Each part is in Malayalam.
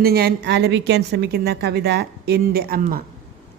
ഇന്ന് ഞാൻ ആലപിക്കാൻ ശ്രമിക്കുന്ന കവിത എൻ്റെ അമ്മ.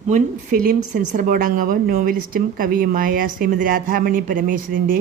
മുൻ ഫിലിം സെൻസർ ബോർഡ് അംഗവും നോവലിസ്റ്റും കവിയുമായ ശ്രീമതി രാധാമണി പരമേശ്വരൻ്റെ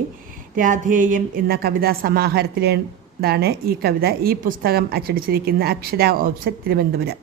രാധേയം എന്ന കവിതാ സമാഹാരത്തിലേതാണ് ഈ കവിത. ഈ പുസ്തകം അച്ചടിച്ചിരിക്കുന്ന അക്ഷര ഓഫ്സെറ്റ്, തിരുവനന്തപുരം.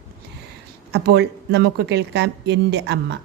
അപ്പോൾ നമുക്ക് കേൾക്കാം എൻ്റെ അമ്മ.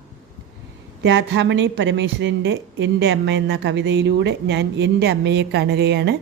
രാധാമണി പരമേശ്വരൻ്റെ എൻ്റെ അമ്മ എന്ന കവിതയിലൂടെ ഞാൻ എൻ്റെ അമ്മയെ കാണുകയാണ്.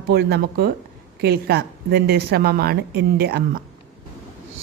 അപ്പോൾ നമുക്ക് കേൾക്കാം. ഇതെൻ്റെ ശ്രമമാണ്. എൻ്റെ അമ്മ.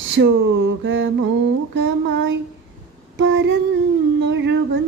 ശോകമോകമായി പരന്നൊഴുകുന്ന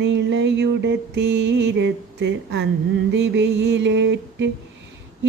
നിളയുടെ തീരത്ത് അന്തിവെയിലേറ്റ്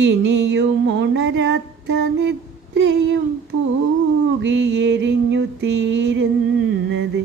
ഇനിയും ഉണരാത്ത നിദ്രയും പൂകിയെരിഞ്ഞു തീരുന്നത്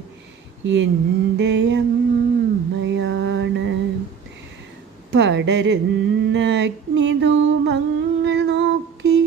എൻ്റെ അമ്മയാണ്. പടരുന്ന അഗ്നിധൂമങ്ങൾ നോക്കി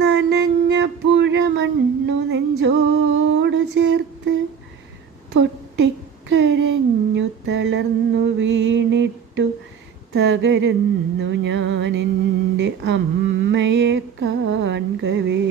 നനഞ്ഞ പുഴമണ്ണു നെഞ്ചോട് ചേർത്ത് പൊട്ടിക്കരഞ്ഞു തളർന്നു വീണിട്ടു തകരുന്നു ഞാൻ എൻ്റെ അമ്മയെ കാൺകവേ.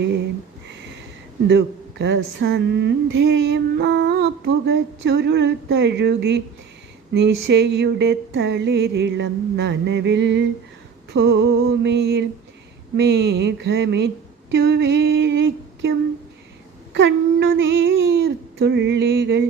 ദുഃഖസന്ധ്യയും ആ പുകച്ചുരുൾ തഴുകി നിശയുടെ തളിരിളം നനവിൽ ഭൂമിയിൽ മേഘമിറ്റു വീഴിക്കും കണ്ണുനീർത്തുള്ളികൾ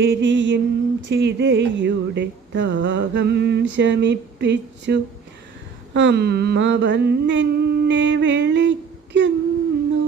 എരിയും ചിരയുടെ ദാഹം ശമിപ്പിച്ചു. അമ്മ വന്നെന്നെ വിളിക്കുന്നു,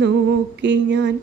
നോക്കി ഞാൻ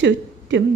ചുറ്റും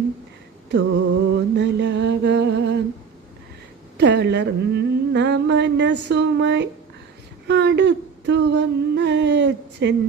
തോന്നലാകാം. തളർന്ന മനസ്സുമായി അടുത്തു വന്നച്ഛൻ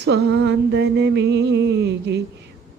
സ്വാന്തനമേകി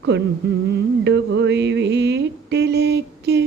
കൊണ്ടുപോയി വീട്ടിലേക്ക്.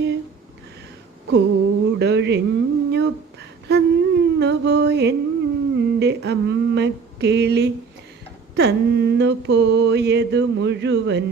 കൂടൊഴിഞ്ഞു പറന്നുപോയെൻ്റെ അമ്മക്കിളി തന്നുപോയതു മുഴുവൻ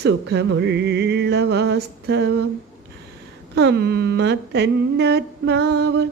സുഖമുള്ള വാസ്തവം. അമ്മ തന്നാത്മാവ്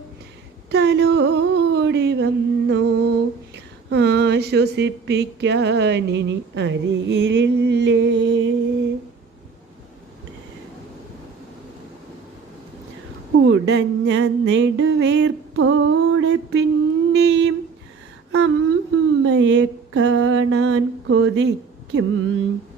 തലോടി വന്നു, ആശ്വസിപ്പിക്കാനിനി അരികിലില്ലേ. ഉടഞ്ഞ നെടുവീർപ്പോടെ പിന്നെയും അമ്മയെ കാണാൻ കൊതിക്കും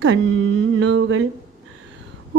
കണ്ണുകൾ.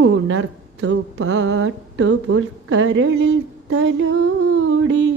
ഉണർത്തു പാട്ടുപുൽക്കരളിൽ തലോടി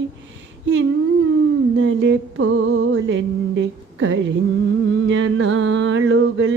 ഇന്നലെ പോലെൻ്റെ കഴിഞ്ഞ നാളുകൾ.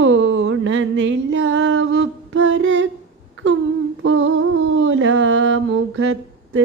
ഓണനിലാവ് പരക്കും പോലാ മുഖത്ത്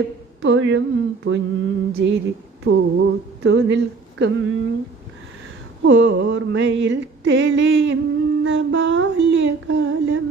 എപ്പോഴും പുഞ്ചിരി പൂത്തു നിൽക്കും. ഓർമ്മയിൽ തെളിയുന്ന ബാല്യകാലം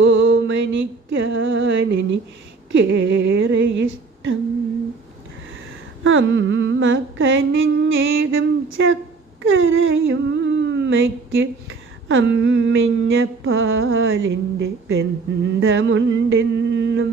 ഓമനിക്കാനെനിക്കേറെ ഇഷ്ടം. അമ്മ കനിഞ്ഞേകും ചക്കരയുമ്മയ്ക്ക് അമ്മിഞ്ഞ പാലിൻ്റെ ഗന്ധമുണ്ടെന്നും.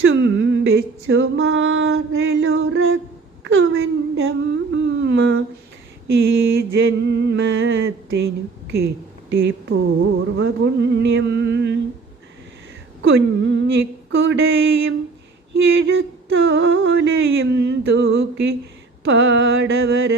ചുംബിച്ചു മാറിലുറക്കുമെൻ്റെ അമ്മ ഈ ജന്മത്തിനു കിട്ടി പൂർവപുണ്യം. കുഞ്ഞിക്കുടയും എഴുത്തോലയും തൂക്കി പാടവരമ്പത്തിലെ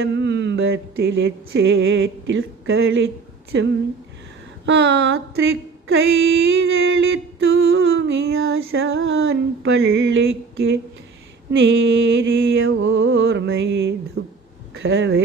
ചേറ്റിൽ കളിച്ചും ആത്രിക്കൈകളിൽ തൂങ്ങിയാശാൻ പള്ളിക്ക് നേരിയ ഓർമ്മയെ ദുഃഖവേളയിൽ.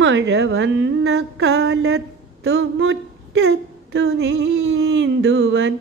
മഴ വന്ന കാലത്തു മുറ്റത്തു നീന്തുവാൻ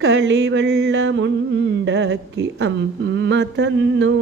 കളിവെള്ളമുണ്ടാക്കി അമ്മ തന്നു.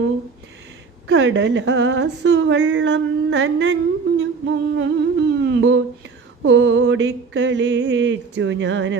കടലാസുവെള്ളം നനഞ്ഞു മുങ്ങുമ്പോൾ ഓടിക്കളിച്ചു ഞാൻ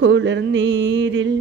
കുളിർനീരിൽ.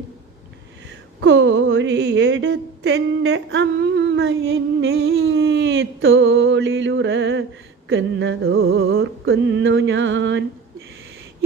കോരിയെടുത്തെൻ്റെ അമ്മ എന്നെ തോളിലുറക്കുന്നതോർക്കുന്നു ഞാൻ.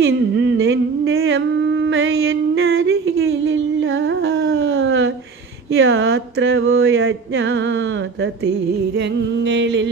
ഇന്നെൻ്റെ അമ്മ എന്നരികിലില്ല, യാത്ര പോയ അജ്ഞാത തീരങ്ങളിൽ.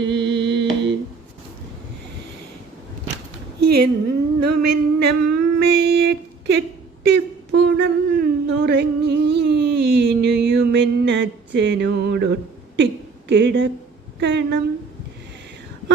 എന്നുമെന്നമ്മയെ കെട്ടിപ്പുണർന്നുറങ്ങിയുമെന്നച്ഛനോടൊട്ടിക്കിടക്കണം.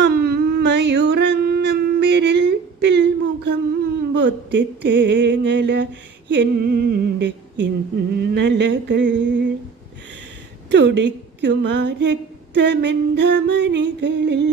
അമ്മയുറങ്ങും വിരൽപ്പിൽ മുഖം പൊത്തി തേങ്ങല എൻ്റെ ഇന്നലകൾ. തുടിക്കുമാ രക്തമെന്ധമനികളിൽ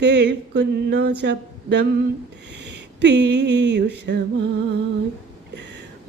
കേൾക്കുന്നു ശബ്ദം പീയൂഷമായി.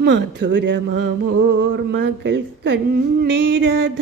മധുരമാമോർമകൾ കണ്ണീരധാരയായി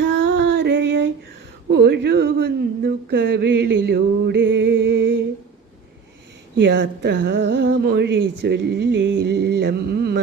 ഒഴുകുന്നു കവിളിലൂടെ. യാത്രാമൊഴി ചൊല്ലിയില്ലമ്മ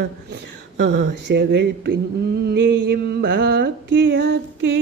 ആശകൾ പിന്നെയും ബാക്കിയാക്കി.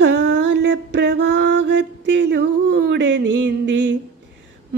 കാലപ്രവാഹത്തിലൂടെ നീന്തി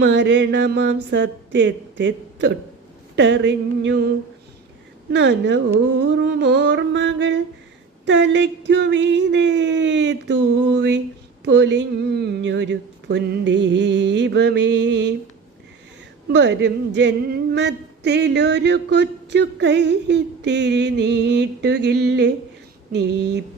മരണമാം സത്യത്തെ തൊട്ടറിഞ്ഞു. നനവൂറും ഓർമ്മകൾ തലയ്ക്കുമീതേ തൂവി പൊലിഞ്ഞൊരു പൊൻദീപമേ. വരും ജന്മത്തിലൊരു കൊച്ചു കൈത്തിരി നീട്ടുകില്ലേ നീ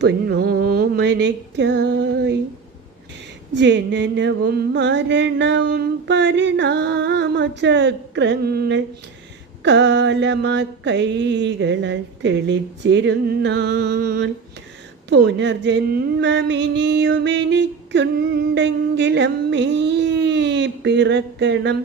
പൊന്നോമനയ്ക്കായി. ജനനവും മരണവും പരിണാമചക്രങ്ങൾ കാലമാ കൈകളാൽ തെളിച്ചിരുന്നാൽ പുനർജന്മമിനിയുമെനിക്കുണ്ടെങ്കിലമ്മേ പിറക്കണം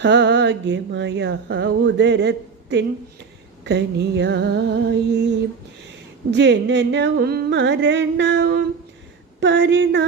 ഭാഗ്യമായ ഉദരത്തിൻ കനിയായി. ജനനവും മരണവും പരിണാമചക്രങ്ങൾ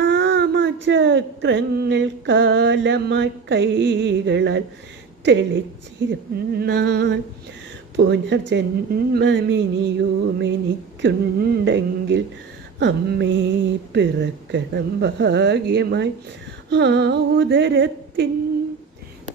കാലമായി കൈകളാൽ തെളിച്ചിരുന്നാൽ പുനർജന്മമിനിയുമെനിക്കുണ്ടെങ്കിൽ അമ്മേ പിറക്കണം ഭാഗ്യമായി ആ ഉദരത്തിൻ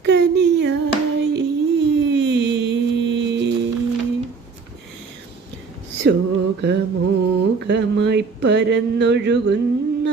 കനിയായി. ശോകമോഹമായി പരന്നൊഴുകുന്ന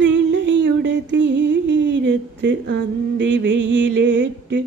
നിലയുടെ തീരത്ത് അന്തിവെയിലേറ്റ്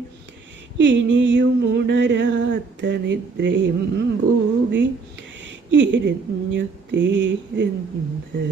ഇനിയും ഉണരാത്ത നിദ്രയും പൂകി എരിഞ്ഞു തീരുന്നത്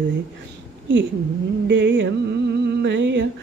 എൻ്റെ അമ്മയാണ്.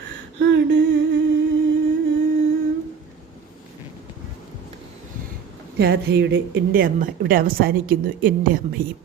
രാധയുടെ എൻ്റെ അമ്മ ഇവിടെ അവസാനിക്കുന്നു. എൻ്റെ അമ്മയും.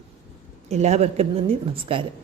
എല്ലാവർക്കും നന്ദി, നമസ്കാരം.